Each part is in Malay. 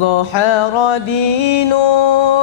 ظهر دين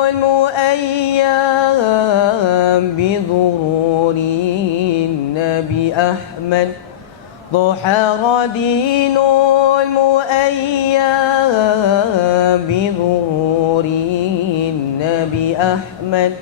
المؤيام بظهور النبي أحمد ظهر دين المؤيام بظهور النبي أحمد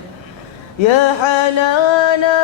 يا حنانا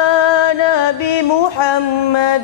نبي محمد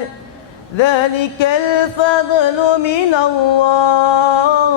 ذلك الفضل من الله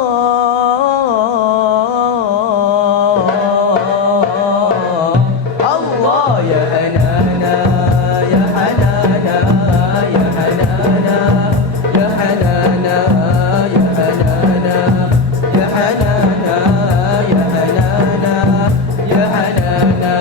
الله يا حنانا يا حنانا يا حنانا يا حنانا يا حنانا يا حنانا يا حنانا يا حنانا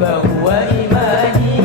فهو إيماني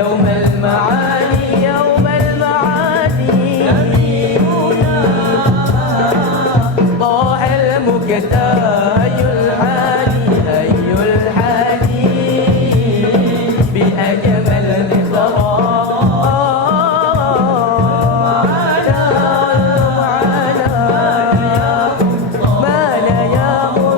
يوم المعاني يوم المعادي نبينا طه المكتاي الحادي أي الحادي بأجمل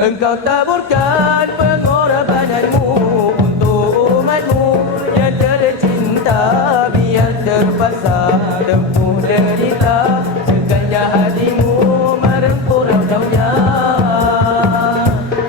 Engkau taburkan pengorbananmu untuk umatmu yang tercinta, biar terpaksa tempuh derita, segannya hatimu merempur raudahnya.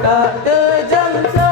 Tak terjangka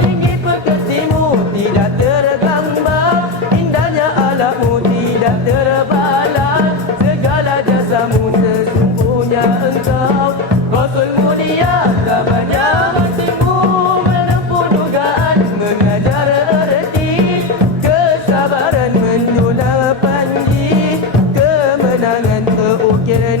tinggi peketimu, tidak tergambar indahnya alammu, tidak terbalas segala jasamu, sesungguhnya engkau Rasul mulia, kabarnya hatimu menempuh dugaan, mengajar erti kesabaran, menjual panji kemenangan, terukir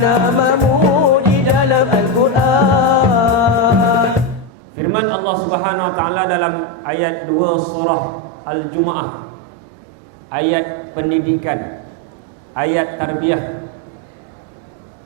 namamu di dalam Al-Quran. Firman Allah Subhanahu wa taala dalam ayat 2 surah Al-Jumu'ah, ayat pendidikan, ayat tarbiyah.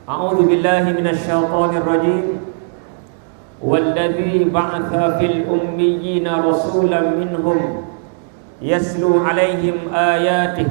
A'udzu billahi minasyaitonir rajim. Walladzi ba'atha fil ummiyina rasulan minhum yaslu 'alaihim ayatihi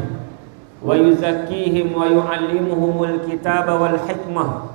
wa yuzakkihim wa yu'allimuhumul kitaba wal hikmah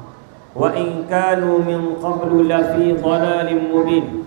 wa in kanu min qablu lafi dhalalin mubin.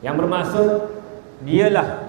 Yang bermaksud dialah,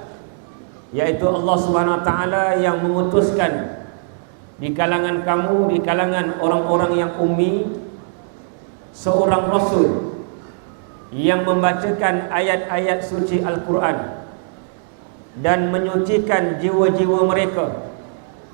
yaitu Allah Subhanahu wa taala yang mengutuskan di kalangan kamu, di kalangan orang-orang yang ummi, seorang rasul yang membacakan ayat-ayat suci Al-Quran dan menyucikan jiwa-jiwa mereka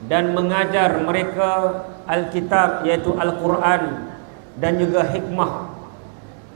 dan mengajar mereka Alkitab, yaitu Al-Quran, dan juga hikmah,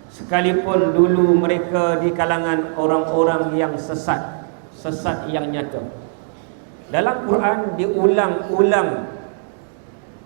sekalipun dulu mereka di kalangan orang-orang yang sesat, sesat yang nyata. Dalam Quran diulang-ulang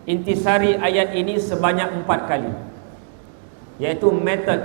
intisari ayat ini sebanyak 4 kali, yaitu metod,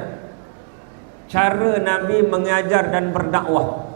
cara Nabi mengajar dan berdakwah.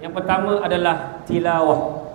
Yang pertama adalah tilawah,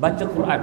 baca Quran.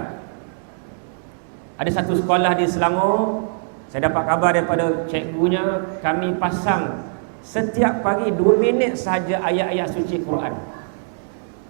Ada satu sekolah di Selangor, saya dapat kabar daripada cikgunya, kami pasang setiap pagi 2 minit sahaja ayat-ayat suci Quran.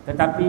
Tetapi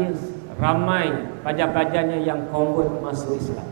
ramai pelajar-pelajarnya yang convert masuk Islam.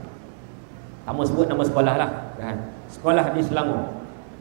Tak mau sebut nama sekolah lah kan? Sekolah di Selangor,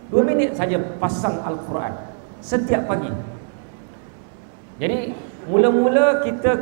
2 minit saja pasang Al-Quran setiap pagi. Jadi mula-mula kita,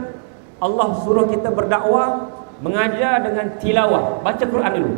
Allah suruh kita berdakwah, mengajar dengan tilawah, baca Quran dulu.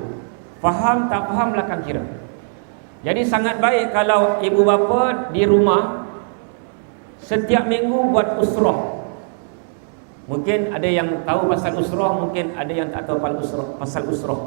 Faham tak faham belakang kira. Jadi sangat baik kalau ibu bapa di rumah setiap minggu buat usrah. Mungkin ada yang tahu pasal usrah, mungkin ada yang tak tahu pasal usrah.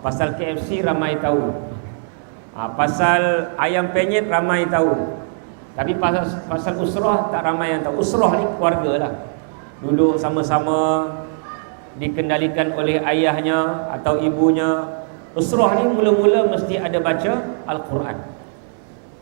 Pasal KFC ramai tahu. Pasal ayam penyet ramai tahu. Tapi pasal usrah tak ramai yang tahu. Usrah ni keluarga lah. Duduk sama-sama, dikendalikan oleh ayahnya atau ibunya. Usrah ni mula-mula mesti ada baca Al-Quran.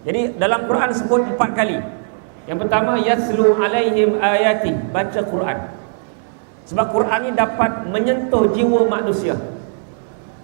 Jadi dalam Quran sebut 4 kali. Yang pertama, yaslu alaihim ayati, baca Quran. Sebab Quran ni dapat menyentuh jiwa manusia.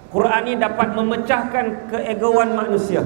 Quran ni dapat memecahkan keegoan manusia.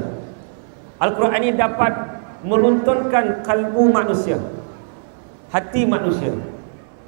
Al-Quran ni dapat meruntuhkan kalbu manusia, hati manusia.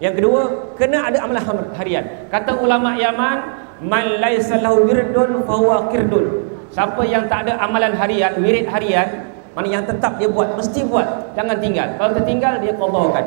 Yang kedua, kena ada amalan harian. Kata ulama Yaman, man laisa lahu wirdun fahuwa qirdun. Siapa yang tak ada amalan harian, wirid harian, mana yang tetap dia buat, mesti buat, jangan tinggal. Kalau tertinggal, dia qadhakan.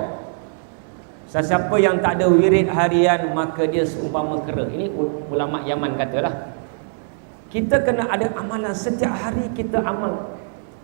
Siapa yang tak ada wirid harian, maka dia seumpama kera. Ini ulama Yaman katalah. Kita kena ada amalan, setiap hari kita amal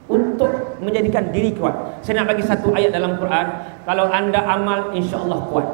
untuk menjadikan diri kuat. Saya nak bagi satu ayat dalam Quran. Kalau anda amal, insya-Allah kuat.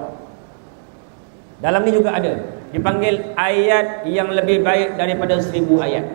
Dalam ni juga ada, dipanggil ayat yang lebih baik daripada 1000 ayat.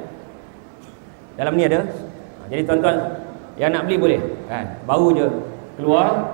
Dalam ni ada. Jadi tuan-tuan yang nak beli boleh kan? Baru je keluar.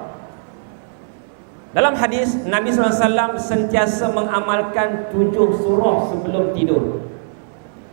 Dalam hadis, Nabi SAW sentiasa mengamalkan 7 surah sebelum tidur.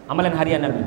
Amalan harian Nabi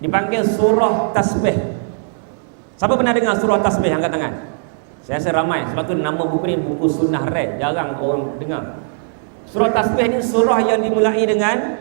dipanggil surah tasbih. Siapa pernah dengar surah tasbih? Angkat tangan. Saya rasa ramai. Sebab tu nama buku ni buku sunnah rare, jarang orang dengar. Surah tasbih ni surah yang dimulai dengan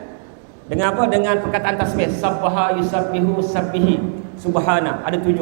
apa? Dengan perkataan tasbih. Sabbaha yusabbihu sabbihi subhana. Ada 7.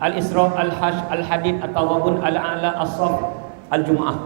Al-Isra, Al-Hajj, Al-Hadid, At-Tawabun, Al-A'la, As-Saff, Al-Jumu'ah.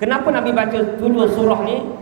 Kenapa Nabi baca 7 surah ni?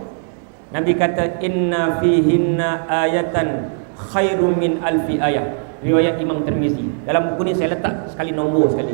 Nabi kata inna fihinna ayatan khairum min alfi ayat. Riwayat Imam Tirmizi. Dalam buku ni saya letak sekali nombor sekali.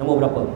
Nombor berapa?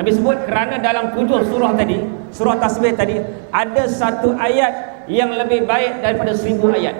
Nabi sebut kerana dalam 7 surah tadi, surah tasbih tadi, ada satu ayat yang lebih baik daripada 1000 ayat.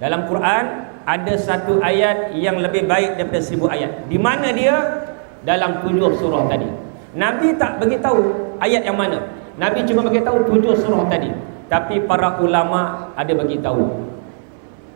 Dalam Quran ada satu ayat yang lebih baik daripada 1000 ayat. Di mana dia? Dalam 7 surah tadi. Nabi tak beritahu ayat yang mana. Nabi cuma beritahu 7 surah tadi. Tapi para ulama ada beritahu.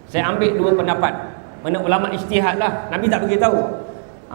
Saya ambil 2 pendapat. Mana ulama ijtihad lah. Nabi tak beritahu.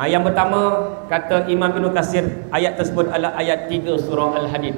Yang pertama, kata Imam Ibn Katsir, ayat tersebut adalah ayat 3 surah Al-Hadid.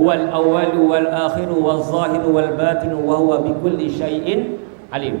Wal awwalu wal akhiru wal zahiru wal batinu wa huwa bikulli syai'in alim.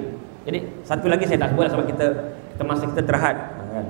Jadi satu lagi saya tak sebut sebab kita masa kita terhad kan.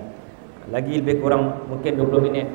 Lagi lebih kurang mungkin 20 minit.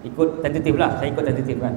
Ikut tentatif lah, saya ikut tentatif kan.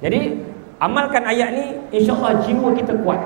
Jadi amalkan ayat ni, insya-Allah jiwa kita kuat.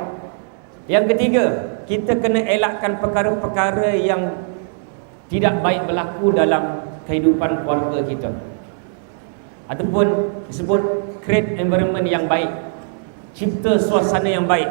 Yang ketiga, kita kena elakkan perkara-perkara yang tidak baik berlaku dalam kehidupan keluarga kita. Ataupun disebut create environment yang baik, cipta suasana yang baik.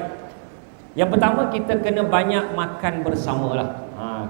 Yang pertama, kita kena banyak makan bersama lah.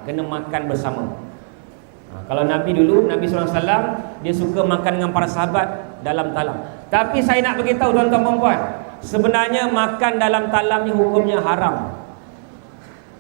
Kena makan bersama. Kalau Nabi dulu, Nabi SAW, dia suka makan dengan para sahabat dalam talam. Tapi saya nak beritahu tuan-tuan perempuan, sebenarnya makan dalam talam ni hukumnya haram.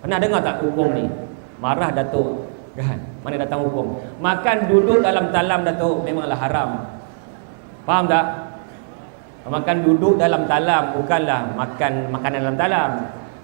Pernah dengar tak hukum ni? Marah Datuk kan? Mana datang hukum? Makan duduk dalam talam Datuk memanglah haram. Faham tak? Makan duduk dalam talam, bukanlah makan makanan dalam talam.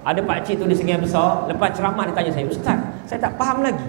Ada pakcik tu di Sungai Besar, lepas ceramah dia tanya saya, "Ustaz, saya tak faham lagi.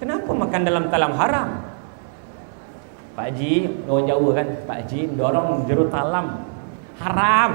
Kenapa makan dalam talam haram?" Pak Haji, orang Jawa kan, Pak Haji dorong jeruk talam haram.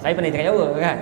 Saya pernah cakap Jawa kan.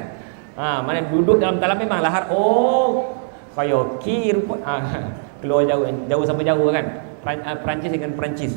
Mana duduk dalam talam memanglah haram. Oh, kayoki rupa. Keluar Jawa sampai Jawa kan. Perancis dengan Perancis.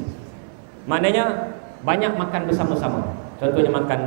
Maknanya banyak makan bersama-sama. Contohnya makan,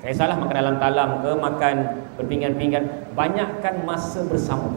saya salah makan dalam talam ke makan berpinggan-pinggan, banyakkan masa bersama.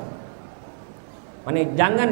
Maknanya jangan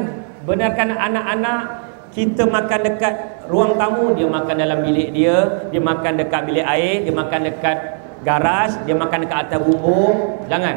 benarkan anak-anak kita makan dekat ruang tamu, dia makan dalam bilik dia makan dekat bilik air, dia makan dekat garaj, dia makan dekat atas bumbung. Jangan.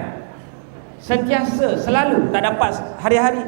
Sentiasa, selalu, tak dapat hari-hari,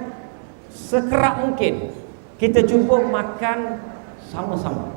sekerap mungkin kita cuba makan sama-sama.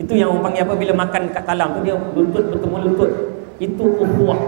Itu yang orang panggil apa, bila makan kat talam tu dia lutut bertemu lutut. Itu ukhuwah.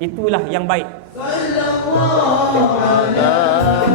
Itulah yang baik. Sallallahu alaihi